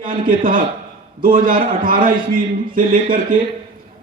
अभियान के तहत 2018 ईस्वी से लेकर के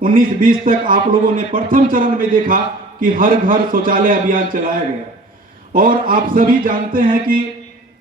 19-20 तक आप लोगों ने प्रथम चरण में देखा कि हर घर शौचालय अभियान चलाया गया। और आप सभी जानते हैं कि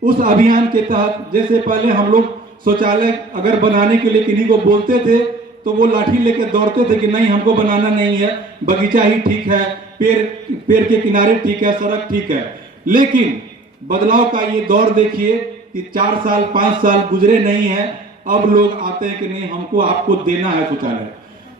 उस अभियान के तहत जैसे पहले हम लोग शौचालय अगर बनाने के लिए किन्हीं को बोलते थे तो वो लाठी लेकर दौड़ते थे कि नहीं हमको बनाना नहीं है, बगीचा ही ठीक है, पेड़ के किनारे ठीक है, सड़क ठीक है। लेकिन बदलाव का ये दौर देखिए कि 4 साल 5 साल गुजरे नहीं है, अब लोग आते हैं कि नहीं हमको आपको देना है शौचालय।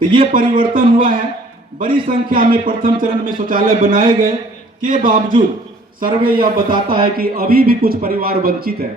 तो ये परिवर्तन हुआ है। बड़ी संख्या में प्रथम चरण में शौचालय बनाए गए के बावजूद सर्वे यह बताता है कि अभी भी कुछ परिवार वंचित है।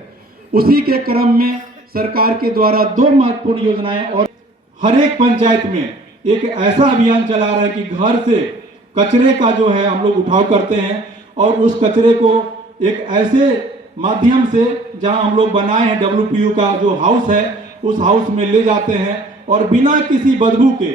उसी के क्रम में सरकार के द्वारा 2 महत्वपूर्ण योजनाएं और हर एक पंचायत में एक ऐसा अभियान चला रहा है कि घर से कचरे का जो है हम लोग उठाव करते हैं और उस कचरे को एक ऐसे माध्यम से जहां हम लोग बनाए हैं WPU का जो हाउस है उस हाउस में ले जाते हैं और बिना किसी बदबू के।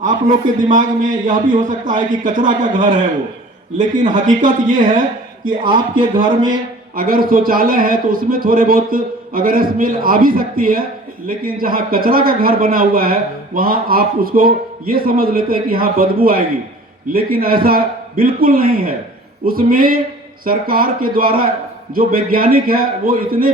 आप लोग के दिमाग में यह भी हो सकता है कि कचरा का घर है वो, लेकिन हकीकत ये है कि आपके घर में अगर शौचालय है तो उसमें थोड़े बहुत अगर स्मेल आ भी सकती है, लेकिन जहां कचरा का घर बना हुआ है वहां आप उसको ये समझ लेते हैं कि यहाँ बदबू आएगी, लेकिन ऐसा बिल्कुल नहीं है। उसमें सरकार के द्वारा जो वैज्ञानिक है वो इतने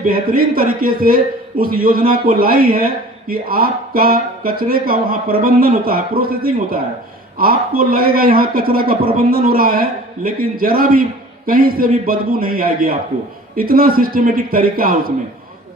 बेहतरीन तरीके से उस योजना को लाई है कि आपका कचरे का वहां प्रबंधन होता है, प्रोसेसिंग होता है। आपको लगेगा यहाँ कचरा का प्रबंधन हो रहा है, लेकिन जरा भी कहीं से भी बदबू नहीं आएगी आपको। इतना सिस्टमेटिक तरीका है उसमें।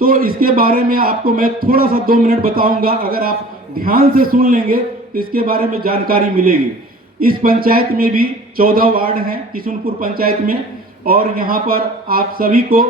तो इसके बारे में आपको मैं थोड़ा सा 2 मिनट बताऊंगा, अगर आप ध्यान से सुन लेंगे तो इसके बारे में जानकारी मिलेगी। इस पंचायत में भी 14 वार्ड हैं, किशुनपुर पंचायत में, और यहाँ पर आप सभी को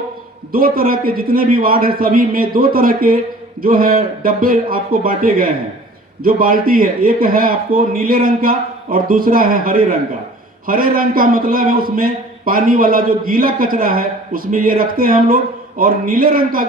2 तरह के जितने भी वार्ड है सभी में 2 तरह के जो है डब्बे आपको बांटे गए हैं। जो बाल्टी है एक है आपको नीले रंग का और दूसरा है हरे रंग का। हरे रंग का मतलब है उसमें पानी वाला जो गीला कचरा है उसमें ये रखते हैं हम लोग, और नीले रंग का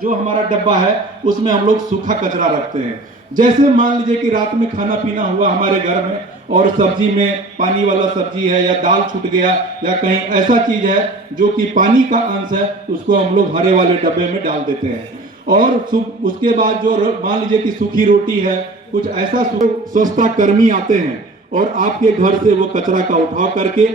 जो हमारा डब्बा है उसमें हम लोग सूखा कचरा रखते हैं। जैसे मान लीजिए कि रात में खाना पीना हुआ हमारे घर में और सब्जी में पानी वाला सब्जी है या दाल छूट गया या कहीं ऐसा चीज है जो कि पानी का अंश है, उसको हम लोग हरे वाले डब्बे में डाल देते हैं। और उसके बाद जो मान लीजिए कि सूखी रोटी है, कुछ ऐसा स्वच्छता कर्मी आते हैं और आपके घर से वो कचरा का उठाव करके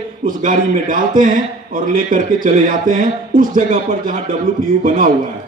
उस गाड़ी में डालते हैं और लेकर के चले जाते हैं उस जगह पर जहां WPU बना हुआ है।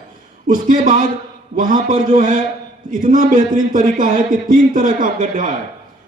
उसके बाद वहां पर जो है इतना बेहतरीन तरीका है कि 3 तरह का गड्ढा है।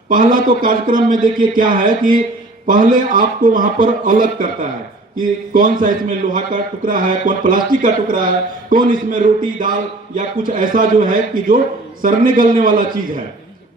पहला तो कार्यक्रम में देखिए क्या है कि पहले आपको वहां पर अलग करता है कि कौन सा इसमें लोहा का टुकड़ा है, कौन प्लास्टिक का टुकड़ा है, कौन इसमें रोटी दाल या कुछ ऐसा जो है कि जो सड़ने गलने वाला चीज है।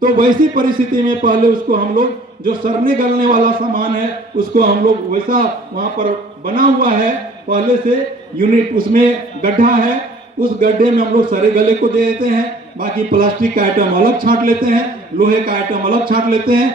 तो वैसी परिस्थिति में पहले उसको हम लोग जो सड़ने गलने वाला सामान है उसको हम लोग वैसा वहां पर बना हुआ है पहले से यूनिट, उसमें गड्ढा है, उस गड्ढे में हम लोग सड़े गले को दे देते हैं। बाकी प्लास्टिक का आइटम अलग छांट लेते हैं, लोहे का आइटम अलग छांट लेते हैं।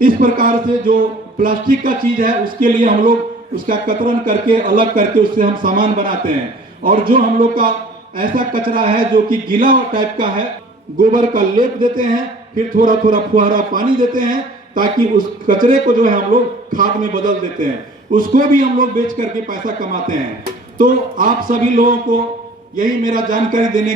इस प्रकार से जो प्लास्टिक का चीज है उसके लिए हम लोग उसका कतरन करके अलग करके उससे हम सामान बनाते हैं। और जो हम लोग का ऐसा कचरा है जो कि गीला टाइप का है, गोबर का लेप देते हैं, फिर थोड़ा थोड़ा फुहारा पानी देते हैं ताकि उस कचरे को जो है हम लोग खाद में बदल देते हैं। उसको भी हम लोग बेच करके पैसा कमाते हैं। तो आप सभी लोगों को यही मेरा जानकारी देने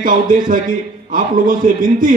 का उद्देश्य है कि आप लोगों से विनती है